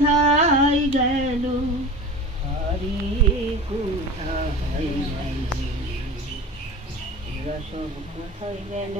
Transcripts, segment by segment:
কোথায় গেল, আরে কোথায় গেল, ওরা সব কোথায় গেল।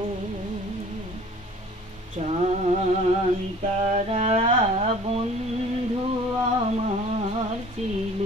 চাঁদ তারা বন্ধু আমার ছিল,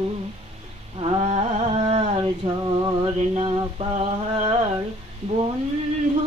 আর ঝর্ণা পাহাড় বন্ধু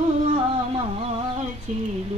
আমার ছিল।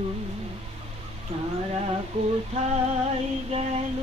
তারা কোথায় গেল,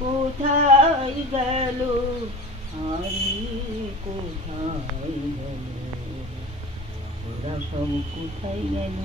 কোথায় গেল, আরে কোথায় গেল, ওরা সব কোথায় গেল।